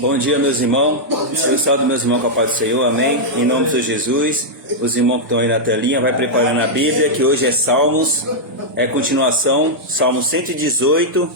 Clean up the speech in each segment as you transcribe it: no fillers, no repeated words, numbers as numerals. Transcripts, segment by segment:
Bom dia, meus irmãos. Eu saúdo meus irmãos com a paz do Senhor, amém. Em nome de Jesus. Os irmãos que estão aí na telinha, vai preparando a Bíblia, que hoje é Salmos, é continuação, Salmo 118,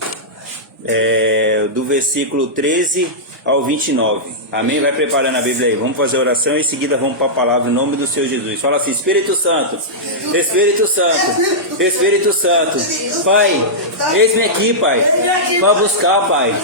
do versículo 13 ao 29. Amém? Vai preparando a Bíblia aí. Vamos fazer a oração e em seguida vamos para a palavra em nome do Senhor Jesus. Fala assim: Espírito Santo, Espírito Santo, Espírito Santo. Pai, eis-me aqui, Pai, para buscar, Pai,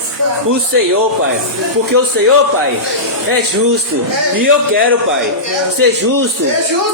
o Senhor, Pai. Porque o Senhor, Pai, é justo. E eu quero, Pai, ser justo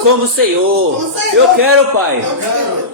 como o Senhor. Eu quero, Pai,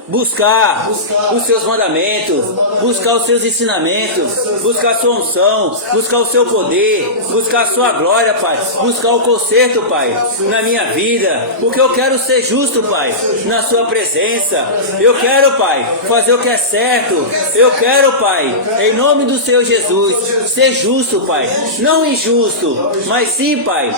buscar os seus mandamentos, buscar os seus ensinamentos, buscar a sua unção, buscar o seu poder, buscar a sua glória, Pai, buscar o conserto, Pai, na minha vida, porque eu quero ser justo, Pai, na sua presença. Eu quero, Pai, fazer o que é certo. Eu quero, Pai, em nome do Senhor Jesus, ser justo, Pai, não injusto, mas sim, Pai,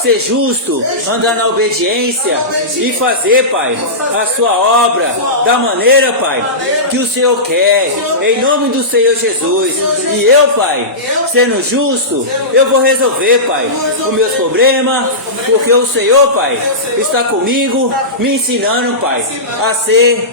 ser justo, andar na obediência e fazer, Pai, a sua obra da maneira, Pai, que o Senhor quer, em nome do Senhor Jesus. E eu, Pai, sendo justo, eu vou resolver, Pai, os meus problemas, porque o Senhor, Pai, está comigo, me ensinando, Pai, a ser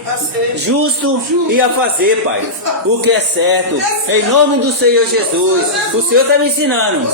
justo e a fazer, Pai, o que é certo, em nome do Senhor Jesus. O Senhor está me ensinando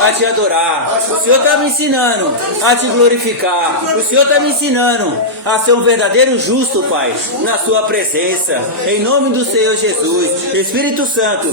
a te adorar, o Senhor está me ensinando a te glorificar, o Senhor está me ensinando a ser um verdadeiro justo, Pai, na sua presença, em nome do Senhor Jesus. Espírito Santo,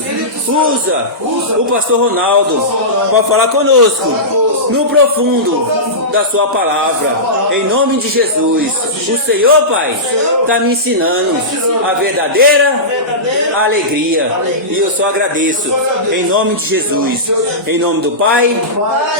usa o pastor Ronaldo para falar conosco no profundo da sua palavra, em nome de Jesus. O Senhor, Pai, está me ensinando a verdadeira alegria, e eu só agradeço, em nome de Jesus, em nome do Pai,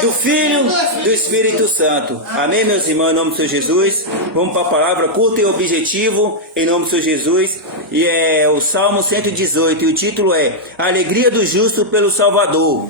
do Filho, do Espírito Santo. Amém, meus irmãos, em nome do Senhor Jesus. Vamos para a palavra curta e objetivo, em nome do Senhor Jesus, e é o Salmo 118, e o título é A Alegria do Justo pelo Salvador.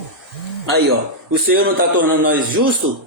Aí, ó, o Senhor não está tornando nós justos?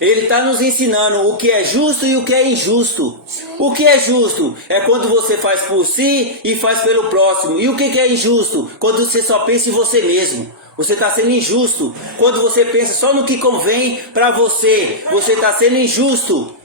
Ele está nos ensinando o que é justo e o que é injusto. O que é justo é quando você faz por si e faz pelo próximo. E o que é injusto? Quando você só pensa em você mesmo. Você está sendo injusto. Quando você pensa só no que convém para você, você está sendo injusto.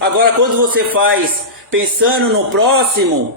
Agora, quando você faz pensando no próximo,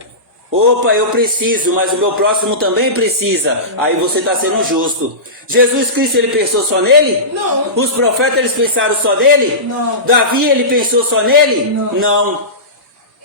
opa, eu preciso, mas o meu próximo também precisa. Aí você está sendo justo. Jesus Cristo, ele pensou só nele? Não. Os profetas, eles pensaram só nele? Não. Davi, ele pensou só nele? Não. Não.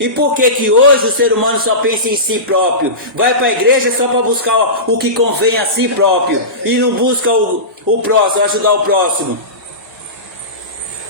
E por que que hoje o ser humano só pensa em si próprio? Vai para a igreja só para buscar o que convém a si próprio e não busca o próximo, ajudar o próximo.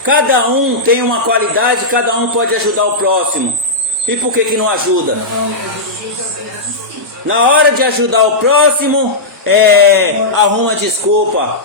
Cada um tem uma qualidade, cada um pode ajudar o próximo. E por que que não ajuda? Na hora de ajudar o próximo, arruma desculpa.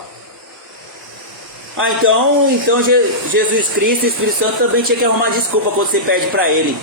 Então Jesus Cristo e o Espírito Santo também tinha que arrumar desculpa quando você pede para ele.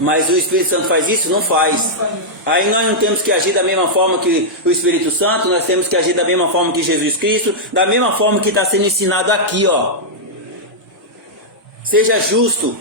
Mas o Espírito Santo faz isso? Não faz. Aí nós não temos que agir da mesma forma que o Espírito Santo, nós temos que agir da mesma forma que Jesus Cristo, da mesma forma que está sendo ensinado aqui, ó. Seja justo.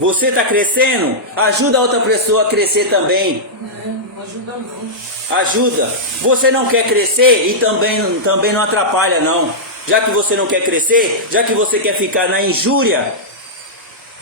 Você está crescendo? Ajuda a outra pessoa a crescer também. Não ajuda não. Ajuda. Você não quer crescer e também não atrapalha não. Já que você não quer crescer, já que você quer ficar na injúria,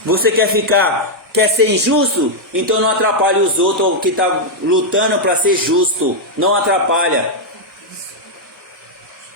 você quer ser injusto, então não atrapalhe os outros que estão lutando para ser justo. Não atrapalha.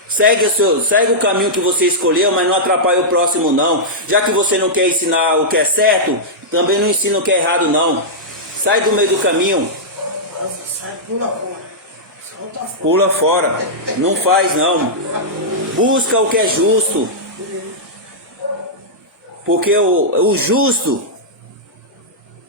Segue o caminho que você escolheu, mas não atrapalhe o próximo não. Já que você não quer ensinar o que é certo, também não ensina o que é errado não. Sai do meio do caminho. Sai, pula fora. Solta fora. Pula fora. Não faz não. Busca o que é justo. Porque o justo,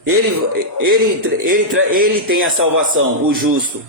ele tem a salvação, o justo.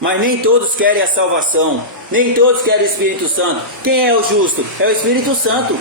Mas nem todos querem a salvação. Nem todos querem o Espírito Santo. Quem é o justo? É o Espírito Santo.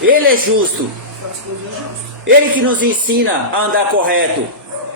Ele é justo. Ele que nos ensina a andar correto.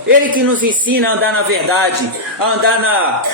Ele que nos ensina a andar na verdade. A andar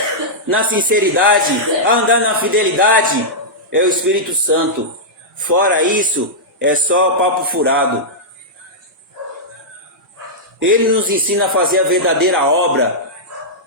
na sinceridade. A andar na fidelidade. É o Espírito Santo. Fora isso, é só papo furado. Ele nos ensina a fazer a verdadeira obra.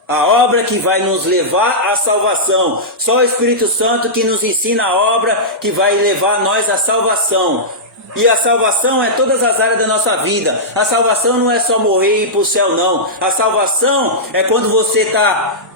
A obra que vai nos levar à salvação. Só o Espírito Santo que nos ensina a obra que vai levar nós à salvação. E a salvação é todas as áreas da nossa vida. A salvação não é só morrer e ir para o céu, não. A salvação é quando você está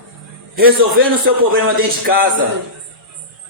resolvendo o seu problema dentro de casa.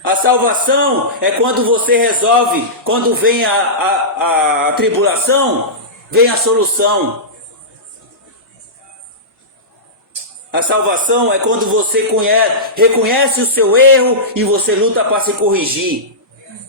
A salvação é quando você resolve, quando vem a tribulação, vem a solução. A salvação é quando você reconhece o seu erro e você luta para se corrigir.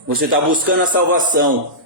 Você está buscando a salvação.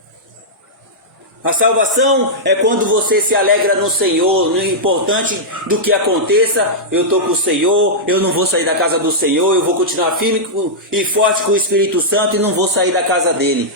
A salvação é quando você se alegra no Senhor, não é importante do que aconteça, eu estou com o Senhor, eu não vou sair da casa do Senhor, eu vou continuar firme e forte com o Espírito Santo e não vou sair da casa dele.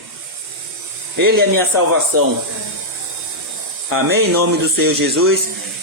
Ele é minha salvação. Amém? Em nome do Senhor Jesus.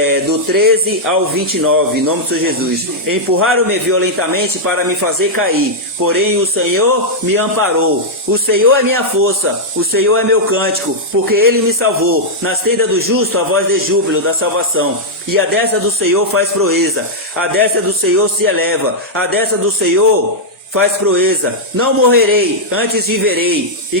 Do 13 ao 29, em nome do Senhor Jesus. Empurraram-me violentamente para me fazer cair, porém o Senhor me amparou. O Senhor é minha força, o Senhor é meu cântico, porque Ele me salvou. Nas tendas do justo a voz de júbilo da salvação. E a destra do Senhor faz proeza, a destra do Senhor se eleva, a destra do Senhor faz proeza. Não morrerei, antes viverei, e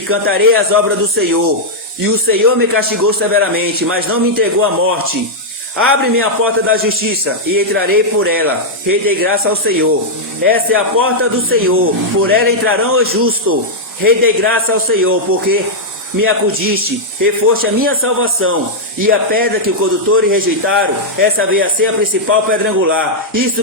cantarei as obras do Senhor. E o Senhor me castigou severamente, mas não me entregou à morte. Abre-me a porta da justiça, e entrarei por ela. Rendei graça ao Senhor. Essa é a porta do Senhor, por ela entrarão os justos. Rendei graça ao Senhor, porque me acudiste, e foste a minha salvação. E a pedra que o condutores rejeitaram, essa veio a ser a principal pedra angular. Isso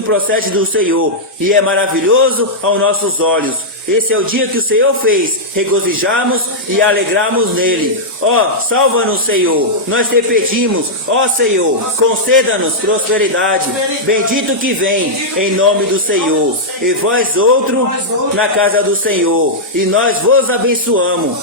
procede do Senhor, e é maravilhoso aos nossos olhos. Esse é o dia que o Senhor fez, regozijamos e alegramos nele. Ó, salva-nos, Senhor, nós te pedimos, ó Senhor, conceda-nos prosperidade, bendito que vem, em nome do Senhor. E vós outro na casa do Senhor, e nós vos abençoamos.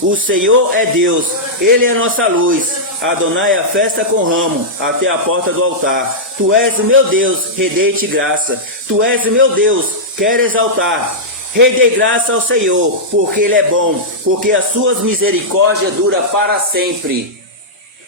O Senhor é Deus, Ele é nossa luz. Adonai a festa com ramo, até a porta do altar. Tu és o meu Deus, rendei-te graça. Tu és o meu Deus, quero exaltar. Rendei graça ao Senhor, porque Ele é bom, porque as suas misericórdias duram para sempre.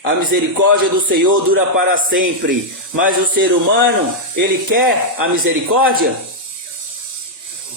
A misericórdia do Senhor dura para sempre. Mas o ser humano, ele quer a misericórdia?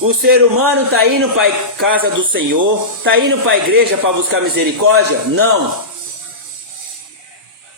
O ser humano está indo para a casa do Senhor, está indo para a igreja para buscar misericórdia? Não.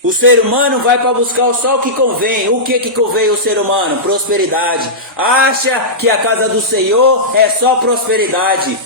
O ser humano vai para buscar só o que convém. O que convém ao ser humano? Prosperidade. Acha que a casa do Senhor é só prosperidade.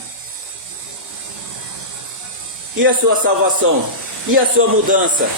E a sua salvação? E a sua mudança?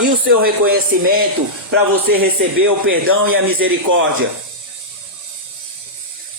E o seu reconhecimento para você receber o perdão e a misericórdia?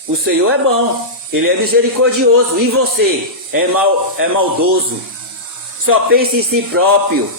O Senhor é bom, Ele é misericordioso. E você? É maldoso. Só pensa em si próprio.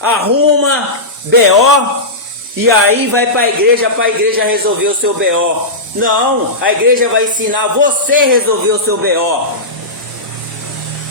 Arruma BO e aí vai para a igreja resolver o seu BO. Não, a igreja vai ensinar você a resolver o seu BO.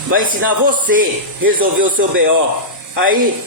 Vai ensinar você a resolver o seu BO. Aí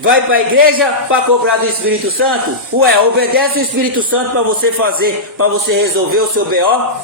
vai para a igreja para cobrar do Espírito Santo? Ué, obedece o Espírito Santo para você fazer, para você resolver o seu BO?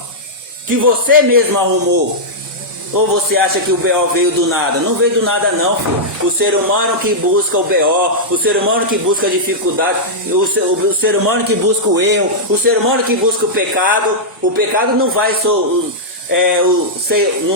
Que você mesmo arrumou. Ou você acha que o BO veio do nada? Não veio do nada não, filho. O ser humano que busca o BO, o ser humano que busca a dificuldade, o ser humano que busca o erro, o ser humano que busca o pecado não vai no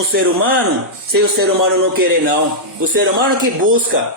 ser humano, sem o ser humano não querer não. O ser humano que busca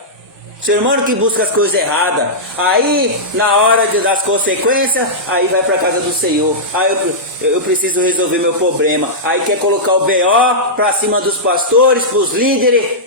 as coisas erradas, aí na hora das consequências, aí vai para a casa do Senhor. Aí eu preciso resolver meu problema. Aí quer colocar o BO para cima dos pastores, para os líderes.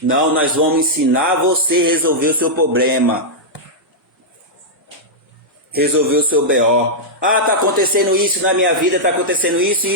Não, nós vamos ensinar você a resolver o seu problema. Resolver o seu BO. Tá acontecendo isso na minha vida, tá acontecendo isso.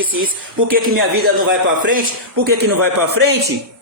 Por que minha vida não vai para frente? Por que não vai para frente?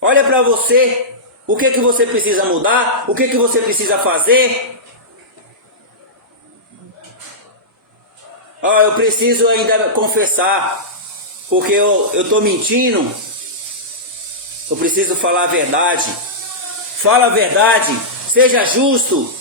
Olha para você. O que você precisa mudar? O que você precisa fazer? Eu preciso ainda confessar, porque eu estou mentindo. Eu preciso falar a verdade. Fala a verdade, seja justo.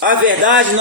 A verdade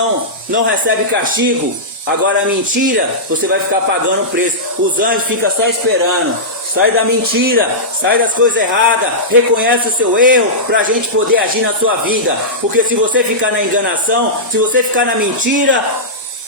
não recebe castigo. Agora a mentira, você vai ficar pagando o preço. Os anjos ficam só esperando. Sai da mentira, sai das coisas erradas, reconhece o seu erro para a gente poder agir na sua vida. Porque se você ficar na enganação, se você ficar na mentira,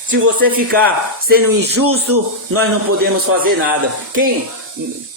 se você ficar sendo injusto, nós não podemos fazer nada. Quem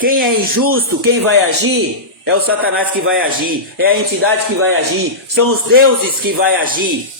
é injusto, quem vai agir, é o Satanás que vai agir, é a entidade que vai agir, são os deuses que vai agir.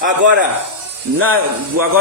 Agora,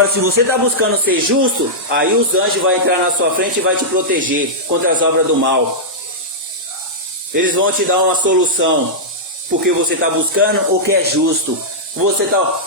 se você está buscando ser justo, aí os anjos vão entrar na sua frente e vai te proteger contra as obras do mal. Eles vão te dar uma solução, porque você está buscando o que é justo.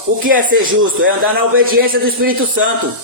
O que é ser justo? É andar na obediência do Espírito Santo.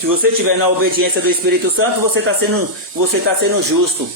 Se você estiver na obediência do Espírito Santo, você está sendo justo.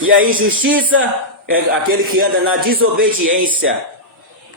E a injustiça é aquele que anda na desobediência.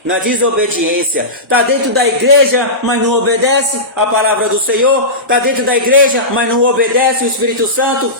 Na desobediência. Está dentro da igreja, mas não obedece a palavra do Senhor. Está dentro da igreja, mas não obedece o Espírito Santo.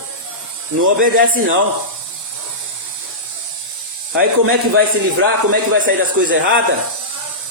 Não obedece não. Aí como é que vai se livrar? Como é que vai sair das coisas erradas?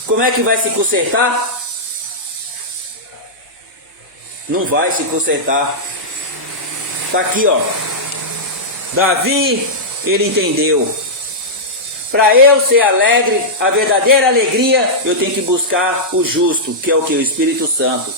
Como é que vai se consertar? Não vai se consertar. Está aqui, ó. Davi, ele entendeu. Para eu ser alegre, a verdadeira alegria, eu tenho que buscar o justo, que é o que? O Espírito Santo.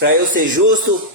Para eu ser justo,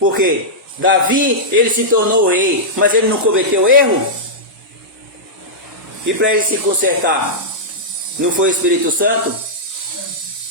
porque Davi, ele se tornou rei, mas ele não cometeu erro? E para ele se consertar, não foi o Espírito Santo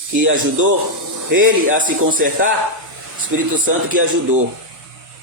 que ajudou ele a se consertar? Espírito Santo que ajudou.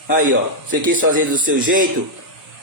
Aí, ó, você quis fazer do seu jeito?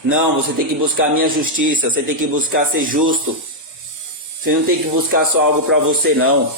Não, você tem que buscar a minha justiça, você tem que buscar ser justo. Você não tem que buscar só algo para você, não.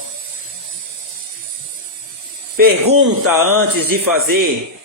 Pergunta antes de fazer.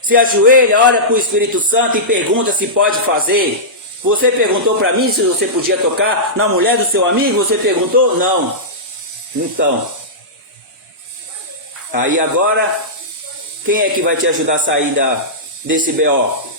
Se ajoelha, olha para o Espírito Santo e pergunta se pode fazer. Você perguntou para mim se você podia tocar na mulher do seu amigo? Você perguntou? Não. Então, aí agora, quem é que vai te ajudar a sair desse BO?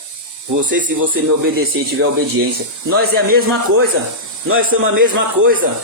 Você, se você me obedecer e tiver obediência. Nós é a mesma coisa. Nós somos a mesma coisa.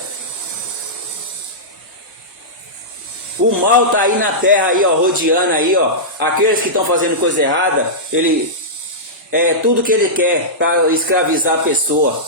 O mal está aí na terra, aí, ó, rodeando aí, ó. Aqueles que estão fazendo coisa errada, tudo que ele quer para escravizar a pessoa.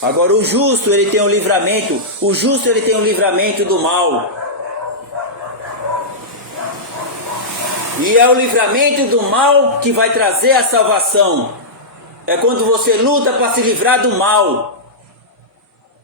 Agora o justo, ele tem um livramento. O justo, ele tem um livramento do mal. E é o livramento do mal que vai trazer a salvação. É quando você luta para se livrar do mal.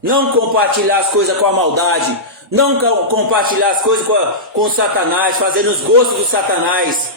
Não compartilhar as coisas com a maldade. Não compartilhar as coisas com Satanás, fazendo os gostos do Satanás.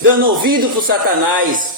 Dando ouvido para o Satanás.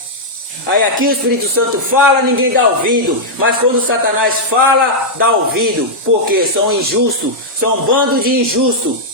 Aí aqui o Espírito Santo fala, ninguém dá ouvido. Mas quando o Satanás fala, dá ouvido. Porque são injustos. São um bando de injustos.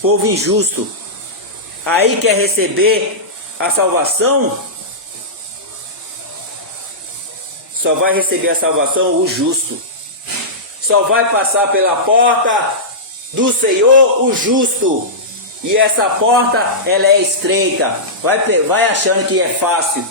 Povo injusto. Aí quer receber a salvação? Só vai receber a salvação o justo. Só vai passar pela porta do Senhor o justo. E essa porta, ela é estreita. Vai achando que é fácil.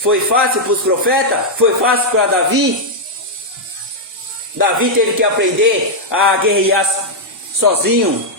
Foi fácil para os profetas? Foi fácil para Davi? Davi teve que aprender a guerrear sozinho.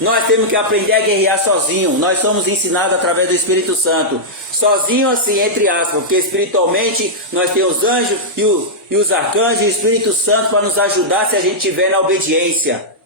Nós temos que aprender a guerrear sozinho. Nós somos ensinados através do Espírito Santo. Sozinho assim, entre aspas. Porque espiritualmente nós temos os anjos e os arcanjos e o Espírito Santo para nos ajudar se a gente estiver na obediência.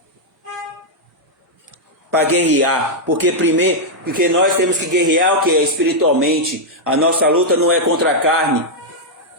Para guerrear, porque nós temos que guerrear o que é espiritualmente. A nossa luta não é contra a carne,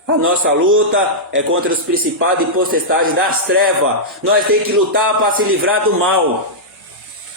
a nossa luta é contra os principados e potestades das trevas. Nós temos que lutar para se livrar do mal.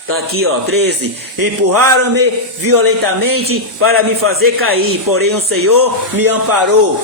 Está aqui, ó, 13. Empurraram-me violentamente para me fazer cair, porém o Senhor me amparou.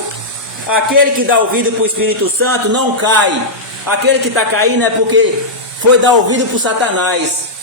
Aquele que dá ouvido para o Espírito Santo não cai. Aquele que está caindo é porque foi dar ouvido para o Satanás.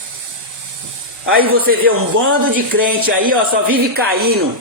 Aí você vê um bando de crente aí, ó, só vive caindo.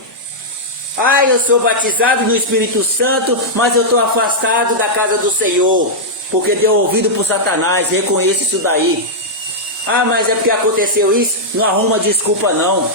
Ai, eu sou batizado no Espírito Santo, mas eu estou afastado da casa do Senhor, porque deu ouvido para o Satanás. Reconheça isso daí. Ah, mas é porque aconteceu isso? Não arruma desculpa não.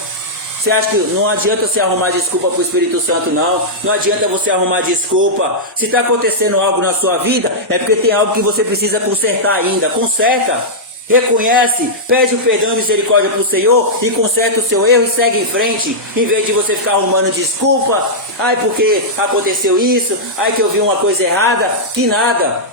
Você acha que não adianta você arrumar desculpa para o Espírito Santo não? Não adianta você arrumar desculpa. Se está acontecendo algo na sua vida, é porque tem algo que você precisa consertar ainda. Conserta. Reconhece, pede o perdão e misericórdia para o Senhor e conserta o seu erro e segue em frente, em vez de você ficar arrumando desculpa, ai porque aconteceu isso, ai que eu vi uma coisa errada, que nada.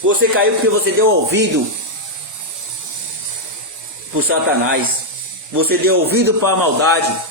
Você caiu porque você deu ouvido para Satanás, você deu ouvido para a maldade.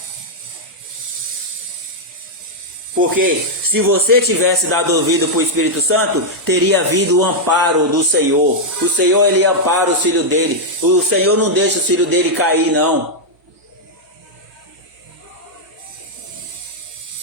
Porque se você tivesse dado ouvido para o Espírito Santo, teria havido o amparo do Senhor. O Senhor, ele ampara os filhos dele. O Senhor não deixa os filhos dele cair, não.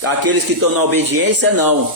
Aqueles que estão na obediência, não.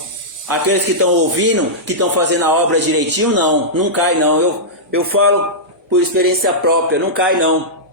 Aqueles que estão ouvindo, que estão fazendo a obra direitinho, não. Não cai, não. Eu falo por experiência própria, não cai, não.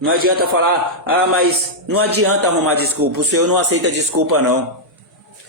Não adianta falar, mas não adianta arrumar desculpa. O Senhor não aceita desculpa, não.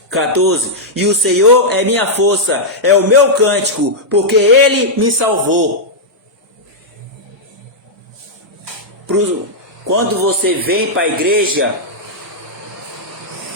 14. E o Senhor é minha força, é o meu cântico, porque Ele me salvou. Quando você vem para a igreja,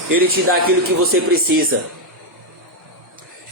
Ele te dá aquilo que você precisa.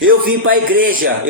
Eu vim para a igreja,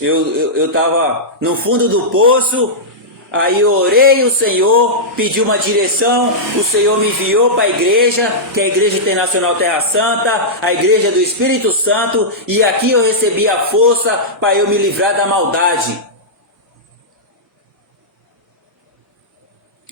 eu estava no fundo do poço. Aí eu orei o Senhor, pedi uma direção, o Senhor me enviou para a igreja, que é a Igreja Internacional Terra Santa, a Igreja do Espírito Santo, e aqui eu recebi a força para eu me livrar da maldade.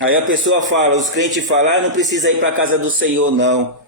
Aí a pessoa fala, os crentes falam, não precisa ir para a casa do Senhor não.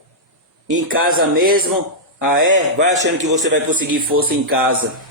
Em casa mesmo, vai achando que você vai conseguir força em casa.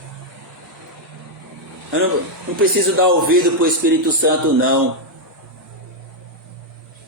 Eu não preciso dar ouvido para o Espírito Santo, não.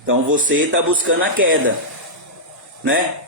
Então você está buscando a queda, né?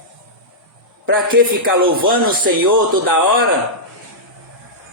Para que ficar louvando o Senhor toda hora?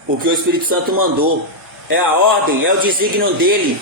Porque o Espírito Santo mandou. É a ordem, é o desígnio dele.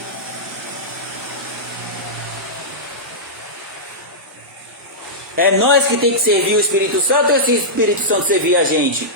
É nós que tem que servir o Espírito Santo ou esse Espírito Santo servir a gente?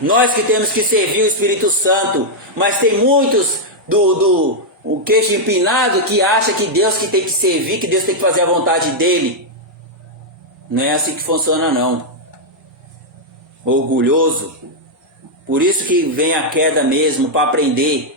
Nós que temos que servir o Espírito Santo, mas tem muitos o queixo empinado que acha que Deus que tem que servir, que Deus tem que fazer a vontade dele. Não é assim que funciona não. Orgulhoso. Por isso que vem a queda mesmo, para aprender.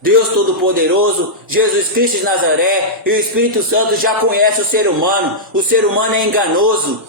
Deus Todo-Poderoso, Jesus Cristo de Nazaré e o Espírito Santo já conhece o ser humano. O ser humano é enganoso.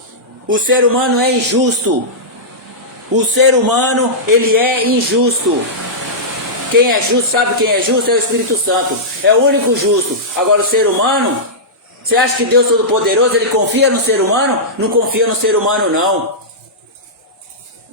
O ser humano é injusto. O ser humano, ele é injusto. Quem é justo, sabe quem é justo? É o Espírito Santo. É o único justo. Agora o ser humano, você acha que Deus Todo-Poderoso, ele confia no ser humano? Não confia no ser humano, não.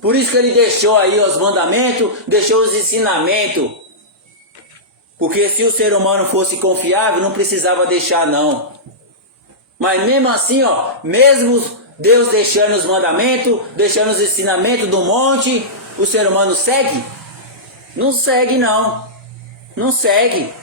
Por isso que ele deixou aí os mandamentos, deixou os ensinamentos. Porque se o ser humano fosse confiável, não precisava deixar, não. Mas mesmo assim, mesmo Deus deixando os mandamentos, deixando os ensinamentos do monte, o ser humano segue? Não segue não. Não segue.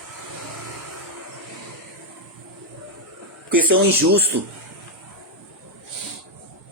Porque são injustos.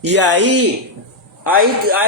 E aí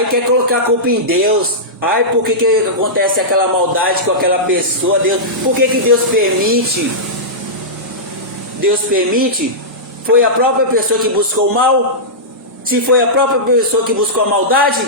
quer colocar a culpa em Deus. Por que acontece aquela maldade com aquela pessoa? Deus, por que Deus permite? Deus permite? Foi a própria pessoa que buscou o mal? Se foi a própria pessoa que buscou a maldade,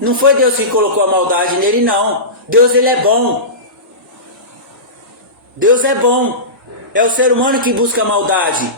não foi Deus que colocou a maldade nele, não. Deus, ele é bom. Deus é bom. É o ser humano que busca a maldade.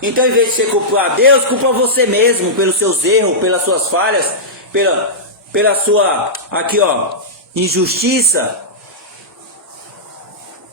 Então, em vez de você culpar Deus, culpa você mesmo pelos seus erros, pelas suas falhas, pela sua, injustiça.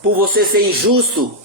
Por você ser injusto.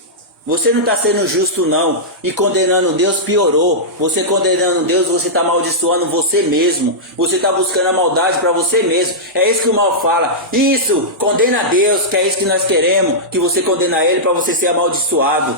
Você não está sendo justo não, e condenando Deus piorou. Você condenando Deus, você está amaldiçoando você mesmo. Você está buscando a maldade para você mesmo. É isso que o mal fala. Isso, condena Deus, que é isso que nós queremos. Que você condena Ele para você ser amaldiçoado.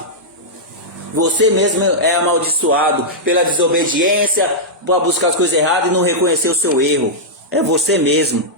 Você mesmo é amaldiçoado pela desobediência, para buscar as coisas erradas e não reconhecer o seu erro. É você mesmo.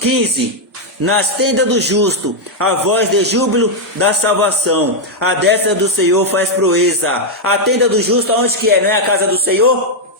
15. Nas tendas do justo, a voz de júbilo da salvação. A destra do Senhor faz proeza. A tenda do justo, aonde que é? Não é a casa do Senhor?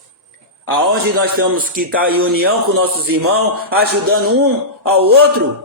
Aonde nós temos que estar em união com nossos irmãos, ajudando um ao outro?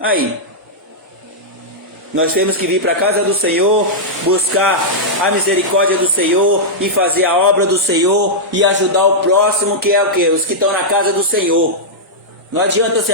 Aí. Nós temos que vir para a casa do Senhor, buscar a misericórdia do Senhor e fazer a obra do Senhor e ajudar o próximo, que é o quê? Os que estão na casa do Senhor. Não adianta você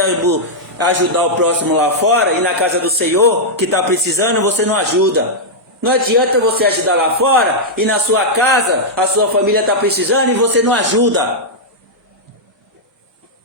ajudar o próximo lá fora e na casa do Senhor que está precisando você não ajuda. Não adianta você ajudar lá fora e na sua casa a sua família está precisando e você não ajuda.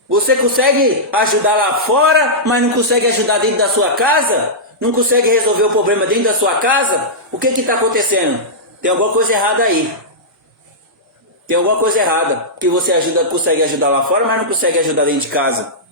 Você consegue ajudar lá fora, mas não consegue ajudar dentro da sua casa? Não consegue resolver o problema dentro da sua casa? O que está acontecendo? Tem alguma coisa errada aí. Tem alguma coisa errada. Que você consegue ajudar lá fora, mas não consegue ajudar dentro de casa.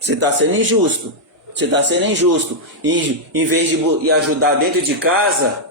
Você está sendo injusto. Você está sendo injusto. Em vez de ajudar dentro de casa,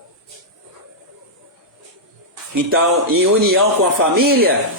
então, em união com a família,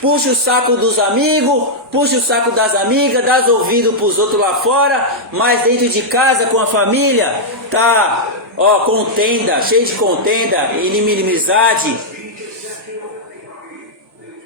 puxa o saco dos amigos, puxa o saco das amigas, dá os ouvidos para os outros lá fora, mas dentro de casa com a família, tá, contenda, cheio de contenda, inimizade,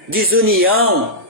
desunião.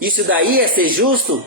Isso daí é ser justo?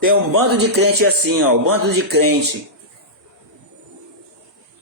Tem um bando de crente assim, um bando de crente.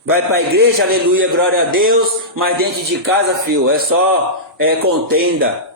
Vai para a igreja, aleluia, glória a Deus, mas dentro de casa, filho, é só contenda,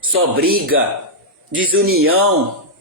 só briga, desunião,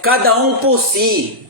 cada um por si,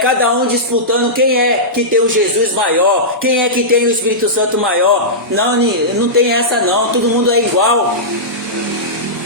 cada um disputando quem é que tem o Jesus maior, quem é que tem o Espírito Santo maior. Não tem essa não, todo mundo é igual,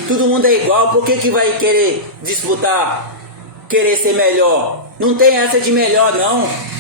todo mundo é igual. Por que vai querer disputar, querer ser melhor? Não tem essa de melhor não.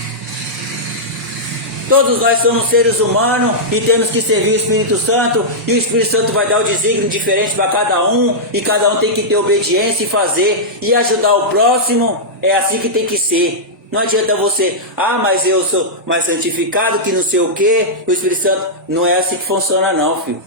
Todos nós somos seres humanos e temos que servir o Espírito Santo, e o Espírito Santo vai dar o desígnio diferente para cada um, e cada um tem que ter obediência e fazer, e ajudar o próximo. É assim que tem que ser. Não adianta você, mas eu sou mais santificado que não sei o que, o Espírito Santo. Não é assim que funciona não, filho.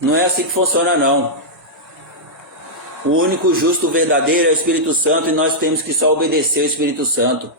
Não é assim que funciona não. O único justo verdadeiro é o Espírito Santo, e nós temos que só obedecer ao Espírito Santo.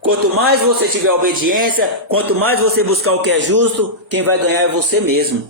Quanto mais você tiver obediência, quanto mais você buscar o que é justo, quem vai ganhar é você mesmo.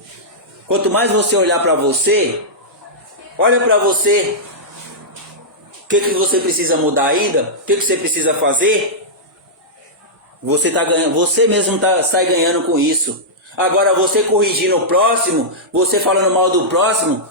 Quanto mais você olhar para você, olha para você, o que você precisa mudar ainda, o que você precisa fazer, você mesmo sai ganhando com isso. Agora você corrigindo o próximo, você falando mal do próximo,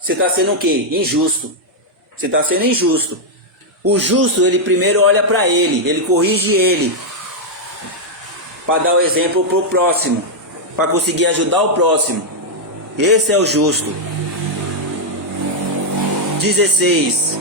você está sendo o quê? Injusto. Você está sendo injusto. O justo, ele primeiro olha para ele corrige ele, para dar o exemplo para o próximo, para conseguir ajudar o próximo. Esse é o justo. 16,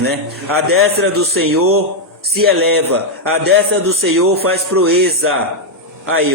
né? A destra do Senhor se eleva, a destra do Senhor faz proeza. Aí,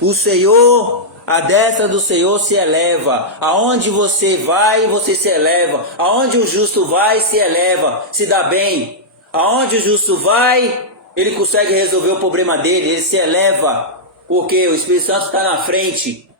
o Senhor... A destra do Senhor se eleva. Aonde você vai, você se eleva. Aonde o justo vai, se eleva, se dá bem. Aonde o justo vai, ele consegue resolver o problema dele, ele se eleva. Porque o Espírito Santo está na frente.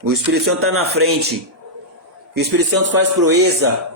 O Espírito Santo está na frente. O Espírito Santo faz proeza.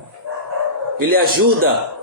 Ele ajuda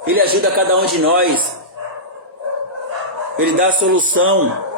cada um de nós. Ele dá a solução.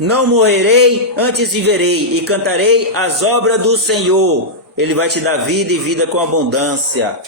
Não morrerei, antes viverei, e cantarei as obras do Senhor. Ele vai te dar vida e vida com abundância.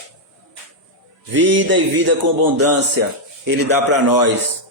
Vida e vida com abundância. Ele dá para nós.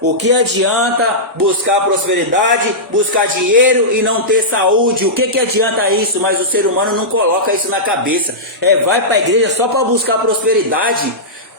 O que adianta buscar prosperidade, buscar dinheiro e não ter saúde? O que adianta isso? Mas o ser humano não coloca isso na cabeça. Vai para a igreja só para buscar prosperidade.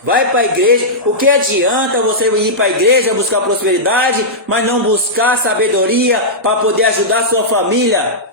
Vai para a igreja. O que adianta você ir para a igreja buscar prosperidade, mas não buscar sabedoria para poder ajudar a sua família?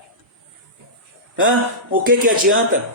O que adianta?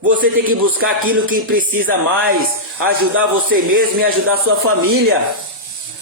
Você tem que buscar aquilo que precisa mais, ajudar você mesmo e ajudar a sua família.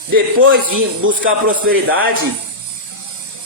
Depois vir buscar prosperidade,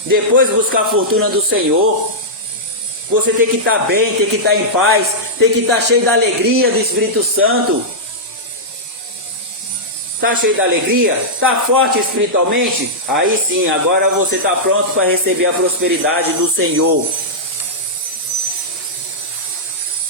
depois buscar a fortuna do Senhor. Você tem que estar bem, tem que estar em paz, tem que estar cheio da alegria do Espírito Santo. Está cheio da alegria? Está forte espiritualmente? Aí sim, agora você está pronto para receber a prosperidade do Senhor.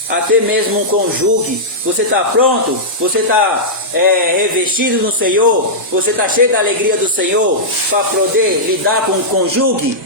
Até mesmo um cônjuge, você está pronto? Você está revestido no Senhor? Você está cheio da alegria do Senhor para poder lidar com o cônjuge?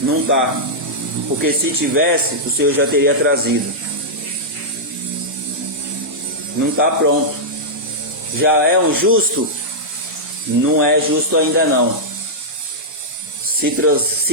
Não está, porque se tivesse, o Senhor já teria trazido. Não está pronto. Já é um justo? Não é justo ainda não. Se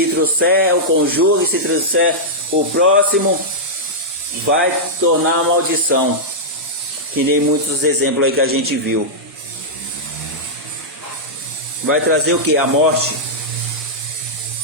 trouxer o cônjuge, se trouxer o próximo, vai tornar uma maldição. Que nem muitos exemplos aí que a gente viu. Vai trazer o que? A morte.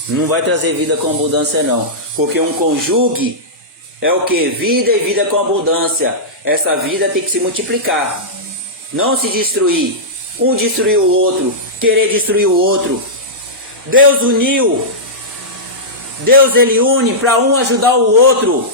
Não vai trazer vida com abundância não. Porque um cônjuge é o que? Vida e vida com abundância. Essa vida tem que se multiplicar. Não se destruir. Um destruir o outro. Querer destruir o outro. Deus uniu. Deus ele une para um ajudar o outro.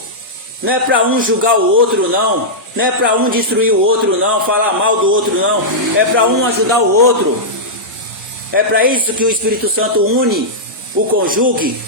Não é para um julgar o outro não. Não é para um destruir o outro não. Falar mal do outro não. É para um ajudar o outro. É para isso que o Espírito Santo une o cônjuge.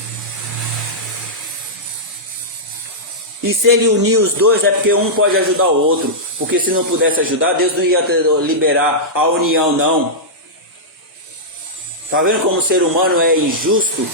E se ele unir os dois é porque um pode ajudar o outro. Porque se não pudesse ajudar, Deus não ia liberar a união não. Tá vendo como o ser humano é injusto?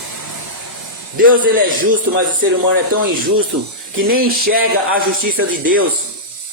Deus ele é justo, mas o ser humano é tão injusto que nem enxerga a justiça de Deus.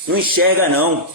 Não enxerga não.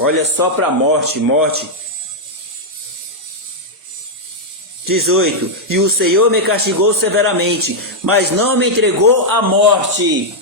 Olha só para a morte. 18. E o Senhor me castigou severamente, mas não me entregou à morte.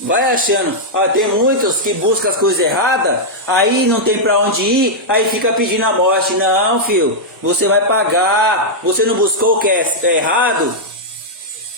Vai achando, tem muitos que buscam as coisas erradas, aí não tem para onde ir, aí fica pedindo a morte. Não, filho, você vai pagar. Você não buscou o que é errado,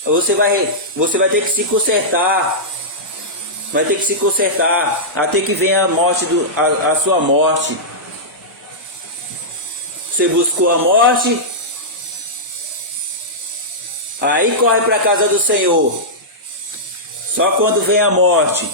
você vai ter que se consertar. Vai ter que se consertar, até que venha a morte, a sua morte. Você buscou a morte, aí corre para a casa do Senhor. Só quando vem a morte,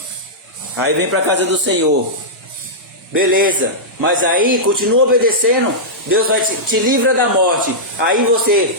aí vem para a casa do Senhor. Beleza, mas aí continua obedecendo, Deus vai te livra da morte. Aí você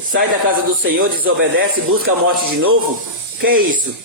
sai da casa do Senhor, desobedece, busca a morte de novo. Que é isso?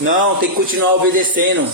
Não, tem que continuar obedecendo.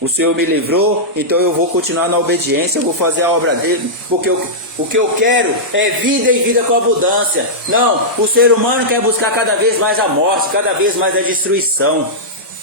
O Senhor me livrou, então eu vou continuar na obediência, eu vou fazer a obra dele, porque o que eu quero é vida e vida com abundância. Não, o ser humano quer buscar cada vez mais a morte, cada vez mais a destruição.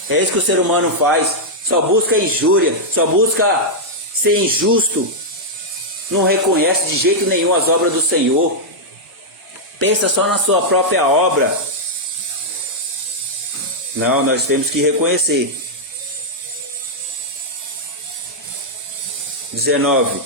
É isso que o ser humano faz, só busca injúria, só busca ser injusto, não reconhece de jeito nenhum as obras do Senhor, pensa só na sua própria obra. Não, nós temos que reconhecer. 19.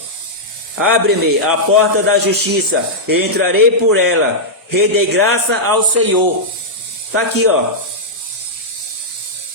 Abre-me a porta da justiça, e entrarei por ela, rendei graça ao Senhor. Está aqui, ó.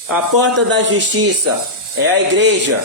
A porta da justiça é a igreja,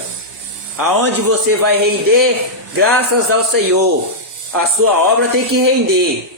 aonde você vai render graças ao Senhor. A sua obra tem que render.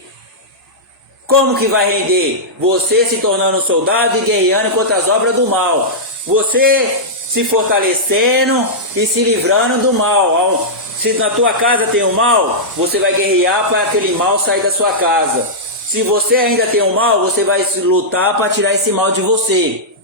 Como que vai render? Você se tornando um soldado e guerreando contra as obras do mal. Você se fortalecendo e se livrando do mal. Se na tua casa tem o mal, você vai guerrear para aquele mal sair da sua casa. Se você ainda tem o mal, você vai lutar para tirar esse mal de você.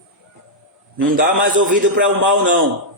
Não dá mais ouvido para o mal não.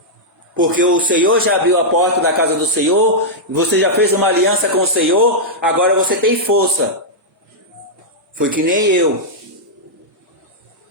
Porque o Senhor já abriu a porta da casa do Senhor, você já fez uma aliança com o Senhor, agora você tem força. Foi que nem eu.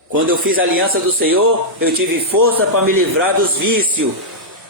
Quando eu fiz a aliança do Senhor, eu tive força para me livrar dos vícios,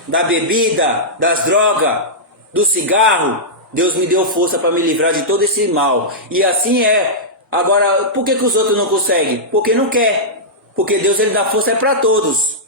da bebida, das drogas, do cigarro. Deus me deu força para me livrar de todo esse mal. E assim é. Agora, por que os outros não conseguem? Porque não quer. Porque Deus ele dá força para todos.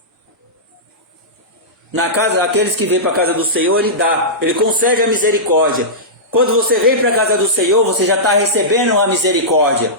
Na casa, aqueles que vêm para a casa do Senhor, ele dá. Ele concede a misericórdia. Quando você vem para a casa do Senhor, você já está recebendo a misericórdia.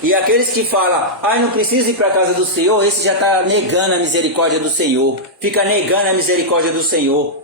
E aqueles que falam, não precisa ir para a casa do Senhor, esse já está negando a misericórdia do Senhor. Fica negando a misericórdia do Senhor.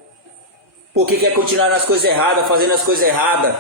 Porque quer continuar nas coisas erradas, fazendo as coisas erradas.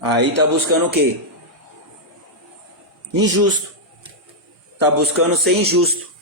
Aí está buscando o quê? Injusto. Está buscando ser injusto.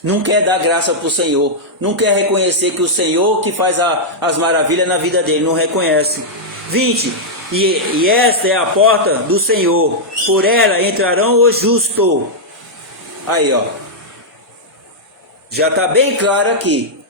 Não quer dar graça para o Senhor. Não quer reconhecer que o Senhor que faz as maravilhas na vida dele. Não reconhece. 20. E esta é a porta do Senhor. Por ela entrarão os justos. Aí, ó. Já está bem claro aqui.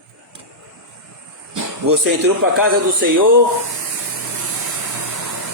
Você entrou para a casa do Senhor,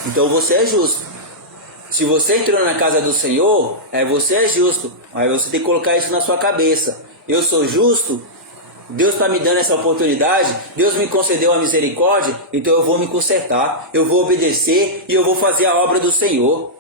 então você é justo. Se você entrou na casa do Senhor, você é justo. Aí você tem que colocar isso na sua cabeça. Eu sou justo, Deus está me dando essa oportunidade, Deus me concedeu a misericórdia, então eu vou me consertar, eu vou obedecer e eu vou fazer a obra do Senhor.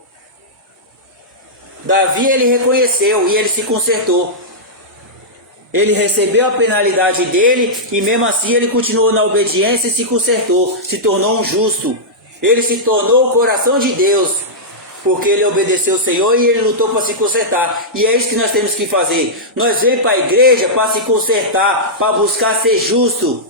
Davi, ele reconheceu e ele se consertou. Ele recebeu a penalidade dele e mesmo assim ele continuou na obediência e se consertou, se tornou um justo. Ele se tornou o coração de Deus, porque ele obedeceu o Senhor e ele lutou para se consertar. E é isso que nós temos que fazer. Nós vemos para a igreja para se consertar, para buscar ser justo.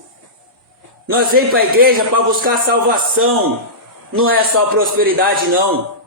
Nós vemos para a igreja para buscar salvação. Não é só prosperidade, não.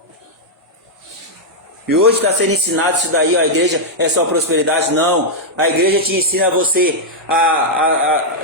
E hoje está sendo ensinado isso daí, ó, a igreja é só prosperidade, não. A igreja te ensina você,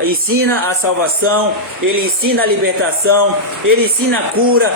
ensina a salvação, ele ensina a libertação, ele ensina a cura.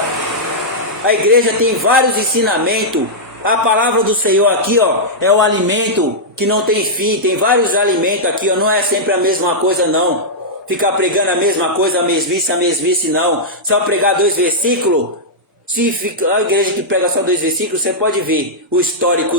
A igreja tem vários ensinamentos. A palavra do Senhor aqui, ó, é o alimento que não tem fim. Tem vários alimentos aqui, ó, não é sempre a mesma coisa, não. Ficar pregando a mesma coisa, a mesmice, não. Só pregar 2 versículos. Se fica a igreja que prega só 2 versículos, você pode ver o histórico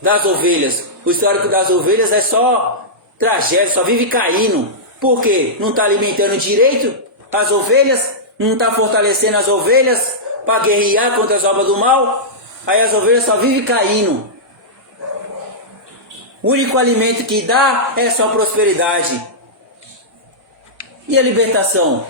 das ovelhas. O histórico das ovelhas é só tragédia, só vive caindo. Por quê? Não está alimentando direito as ovelhas, não está fortalecendo as ovelhas para guerrear contra as obras do mal. Aí as ovelhas só vivem caindo. O único alimento que dá é só prosperidade. E a libertação?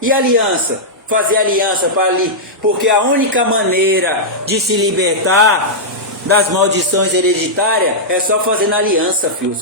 E a aliança? Fazer aliança para ali, porque a única maneira de se libertar das maldições hereditárias é só fazendo aliança, filho.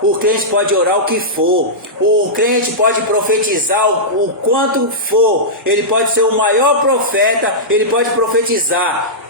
O crente pode orar o que for, o crente pode profetizar o quanto for, ele pode ser o maior profeta, ele pode profetizar,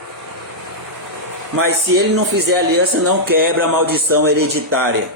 mas se ele não fizer aliança, não quebra a maldição hereditária,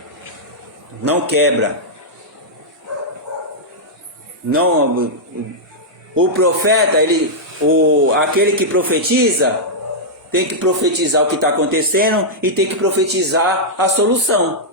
não quebra, não. O profeta, aquele que profetiza, tem que profetizar o que está acontecendo e tem que profetizar a solução.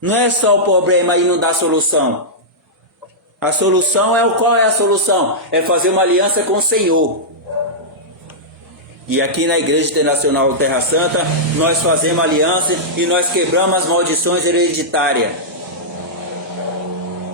Não é só o problema e não dar solução. A solução qual é a solução? É fazer uma aliança com o Senhor. E aqui na Igreja Internacional Terra Santa, nós fazemos aliança e nós quebramos as maldições hereditárias.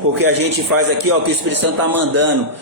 Porque a gente faz aqui, ó, o que o Espírito Santo está mandando.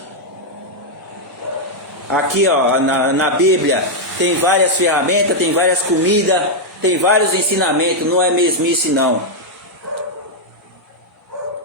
Aqui, ó, na Bíblia tem várias ferramentas, tem várias comidas, tem vários ensinamentos, não é mesmice não.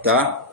Tá?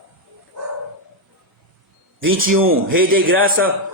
21. Redei graça,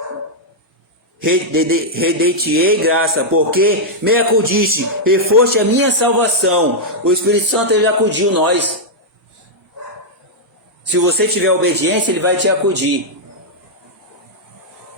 redei-te-ei graça, porque me acudiste, e foste a minha salvação. O Espírito Santo, ele acudiu nós. Se você tiver obediência, ele vai te acudir.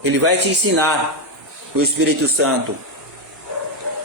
Ele vai te ensinar, o Espírito Santo.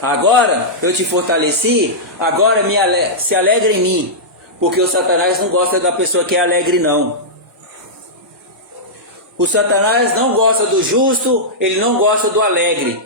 Agora eu te fortaleci, agora se alegra em mim. Porque o Satanás não gosta da pessoa que é alegre, não. O Satanás não gosta do justo, ele não gosta do alegre.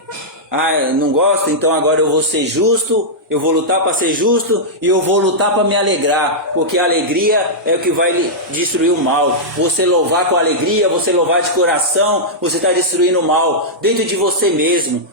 Ah, não gosta? Então agora eu vou ser justo, eu vou lutar para ser justo e eu vou lutar para me alegrar, porque a alegria é o que vai destruir o mal. Você louvar com alegria, você louvar de coração, você está destruindo o mal dentro de você mesmo.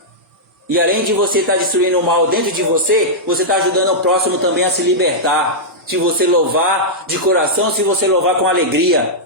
E além de você estar destruindo o mal dentro de você, você está ajudando o próximo também a se libertar. Se você louvar de coração, se você louvar com alegria.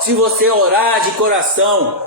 Se você orar de coração,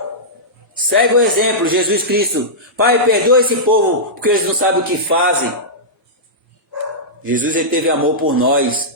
segue o exemplo, Jesus Cristo. Pai, perdoa esse povo, porque eles não sabem o que fazem. Jesus, ele teve amor por nós.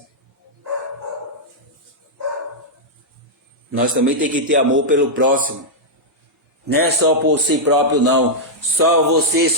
Nós também temos que ter amor pelo próximo. Não é só por si próprio, não. Só você.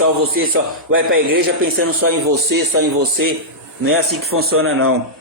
Vai para a igreja pensando só em você. Não é assim que funciona, não.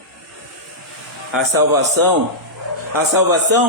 A salvação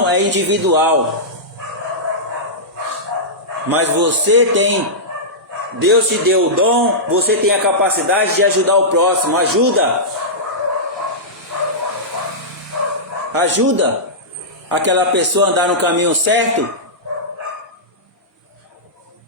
é individual. Mas você tem, Deus te deu o dom, você tem a capacidade de ajudar o próximo. Ajuda aquela pessoa a andar no caminho certo.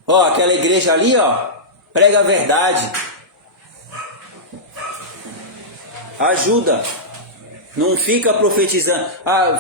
Ó, aquela igreja ali, ó, prega a verdade. Ajuda. Não fica profetizando,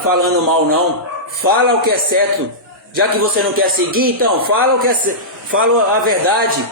falando mal não. Fala o que é certo. Já que você não quer seguir, então fala o que é certo. Fala a verdade.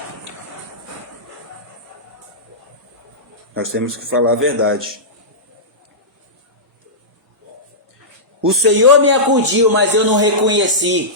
Nós temos que falar a verdade. O Senhor me acudiu, mas eu não reconheci.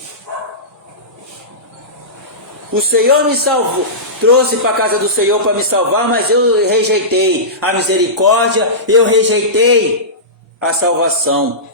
O Senhor me salvou, trouxe para a casa do Senhor para me salvar, mas eu rejeitei a misericórdia, eu rejeitei a salvação.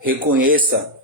Reconheça.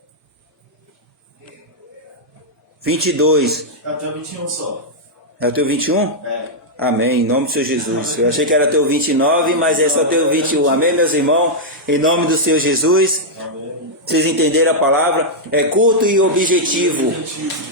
22. É até o 21 só. É o teu 21? É. Amém, em nome do Senhor Jesus. Eu achei que era teu 29, mas é só teu 21. Amém, meus irmãos? Em nome do Senhor Jesus. Amém. Vocês entenderam a palavra? É culto e objetivo.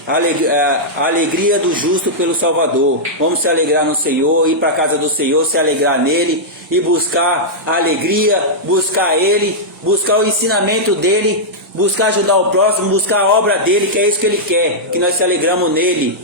A alegria do justo pelo Salvador. Vamos se alegrar no Senhor, ir para a casa do Senhor, se alegrar nele e buscar a alegria, buscar ele, buscar o ensinamento dele, buscar ajudar o próximo, buscar a obra dele, que é isso que ele quer, que nós se alegramos nele.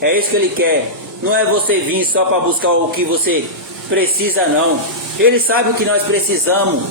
É isso que ele quer. Não é você vir só para buscar o que você precisa, não. Ele sabe o que nós precisamos.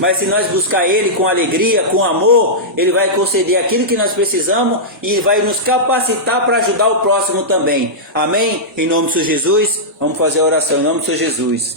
Mas se nós buscar ele com alegria, com amor, ele vai conceder aquilo que nós precisamos e vai nos capacitar para ajudar o próximo também. Amém? Em nome do Senhor Jesus, vamos fazer a oração em nome do Senhor Jesus.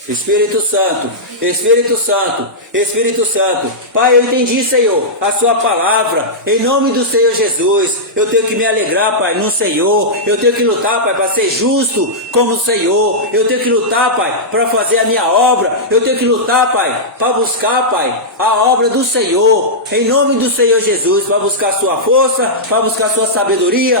Espírito Santo, Espírito Santo, Espírito Santo. Pai, eu entendi, Senhor, a sua palavra. Em nome do Senhor Jesus, eu tenho que me alegrar, Pai, no Senhor. Eu tenho que lutar, Pai, para ser justo como o Senhor. Eu tenho que lutar, Pai, para fazer a minha obra. Eu tenho que lutar, Pai, para buscar, Pai, a obra do Senhor. Em nome do Senhor Jesus, para buscar a sua força, para buscar a sua sabedoria,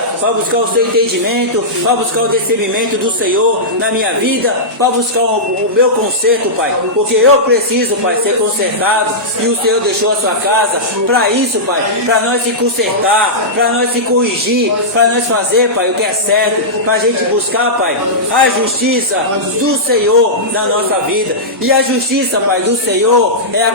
para buscar o seu entendimento, para buscar o discernimento do Senhor na minha vida, para buscar o meu conserto, Pai, porque eu preciso, Pai, ser consertado, e o Senhor deixou a sua casa para isso, Pai, para nós se consertar, para nós se corrigir, para nós fazer, Pai, o que é certo, para a gente buscar, Pai, a justiça do Senhor na nossa vida. E a justiça, Pai, do Senhor é a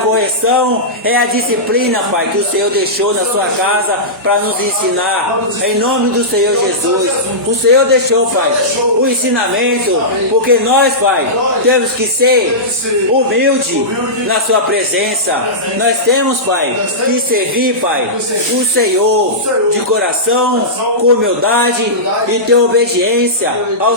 correção, é a disciplina, Pai, que o Senhor deixou na sua casa para nos ensinar, em nome do Senhor Jesus. O Senhor deixou, Pai, o ensinamento, porque nós, Pai, temos que ser humilde na sua presença. Nós temos, Pai, que servir, Pai, o Senhor de coração, com humildade e ter obediência ao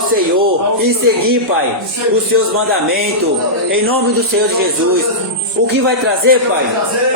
Senhor e seguir, Pai, os seus mandamentos, em nome do Senhor Jesus. O que vai trazer, Pai,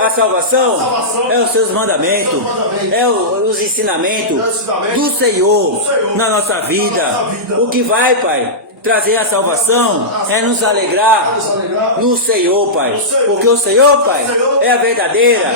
a salvação é os seus mandamentos, é os ensinamentos do Senhor na nossa vida. O que vai, Pai, trazer a salvação é nos alegrar no Senhor, Pai, porque o Senhor, Pai, é a verdadeira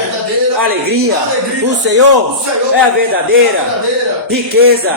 alegria. O Senhor é a verdadeira riqueza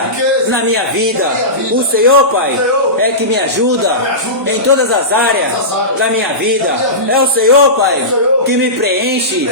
na minha vida. O Senhor, Pai, é que me ajuda em todas as áreas da minha vida. É o Senhor, Pai, que me preenche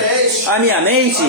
a minha mente,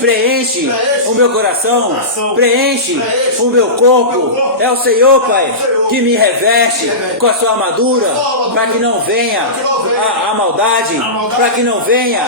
preenche o meu coração, preenche o meu corpo. É o Senhor, Pai, que me reveste com a sua armadura, para que não venha a maldade, para que não venha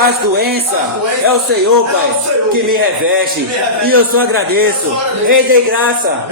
as doenças. É o Senhor, Pai, que me reveste, e eu só agradeço. Dei graça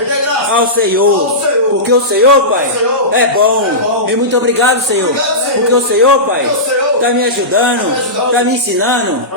ao Senhor, porque o Senhor, Pai, é bom. E muito obrigado, Senhor, porque o Senhor, Pai, está me ajudando, está me ensinando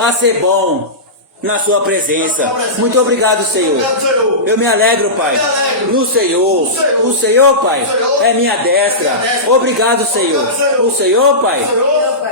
a ser bom na sua presença. Muito obrigado, Senhor. Eu me alegro, Pai, no Senhor. O Senhor, Pai, é minha destra. Obrigado, Senhor. O Senhor, Pai,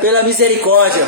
pela misericórdia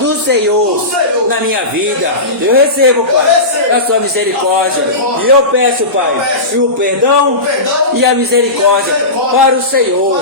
do Senhor na minha vida. Eu recebo, Pai, a sua misericórdia. E eu peço, Pai, o perdão e a misericórdia para o Senhor.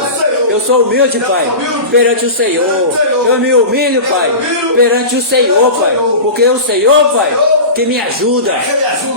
Eu sou humilde, Pai, perante o Senhor. Eu me humilho, Pai, perante o Senhor, Pai, porque o Senhor, Pai, que me ajuda.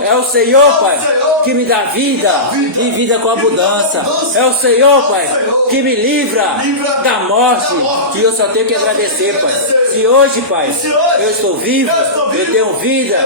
É o Senhor, Pai, que me dá vida e vida com abundância. É o Senhor, Pai, que me livra da morte. E eu só tenho que agradecer, Pai. Se hoje, Pai, eu estou vivo, eu tenho vida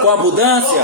com abundância,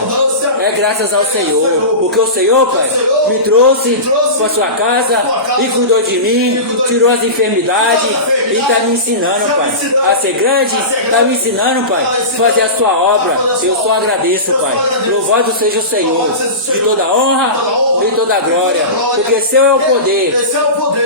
é graças ao Senhor. Porque o Senhor, Pai, me trouxe para sua casa e cuidou de mim, tirou as enfermidades e está me ensinando, Pai, a ser grande, está me ensinando, Pai, fazer a sua obra. Eu só agradeço, Pai. Louvado seja o Senhor, de toda honra e toda glória, porque seu é o poder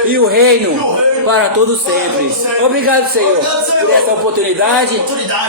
e o reino para todos sempre. Obrigado, Senhor, por essa oportunidade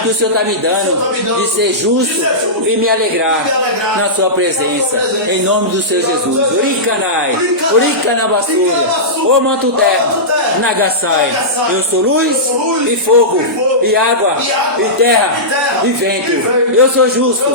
que o Senhor está me dando de ser justo e me alegrar na sua presença. Em nome do Senhor Jesus. Urikanai, Urikanabasúria, O Manto Terra, Nagasai. Eu sou luz e fogo e água e terra e vento. Eu sou justo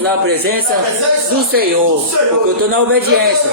na presença do Senhor, porque eu estou na obediência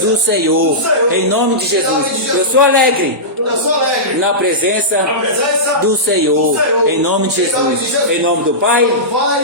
do Senhor. Em nome de Jesus. Eu sou alegre na presença do Senhor, em nome de Jesus, em nome do Pai,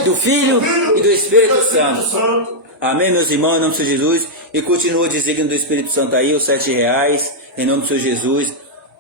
do Filho e do Espírito Santo. Amém, meus irmãos, em nome do Senhor Jesus. E continua o desígnio do Espírito Santo aí, os R$7, em nome do Senhor Jesus.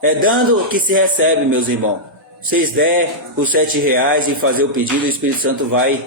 É dando que se recebe, meus irmãos. Vocês der os R$7 e fazer o pedido, o Espírito Santo vai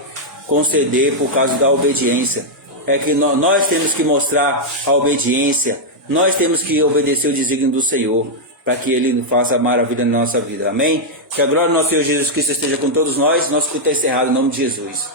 conceder por causa da obediência. É que nós temos que mostrar a obediência, nós temos que obedecer o desígnio do Senhor, para que Ele faça a maravilha na nossa vida. Amém? Que a glória do nosso Senhor Jesus Cristo esteja com todos nós. Nosso culto é encerrado em nome de Jesus.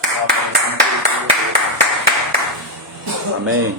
Amém.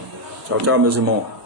Tchau, tchau, meus irmãos.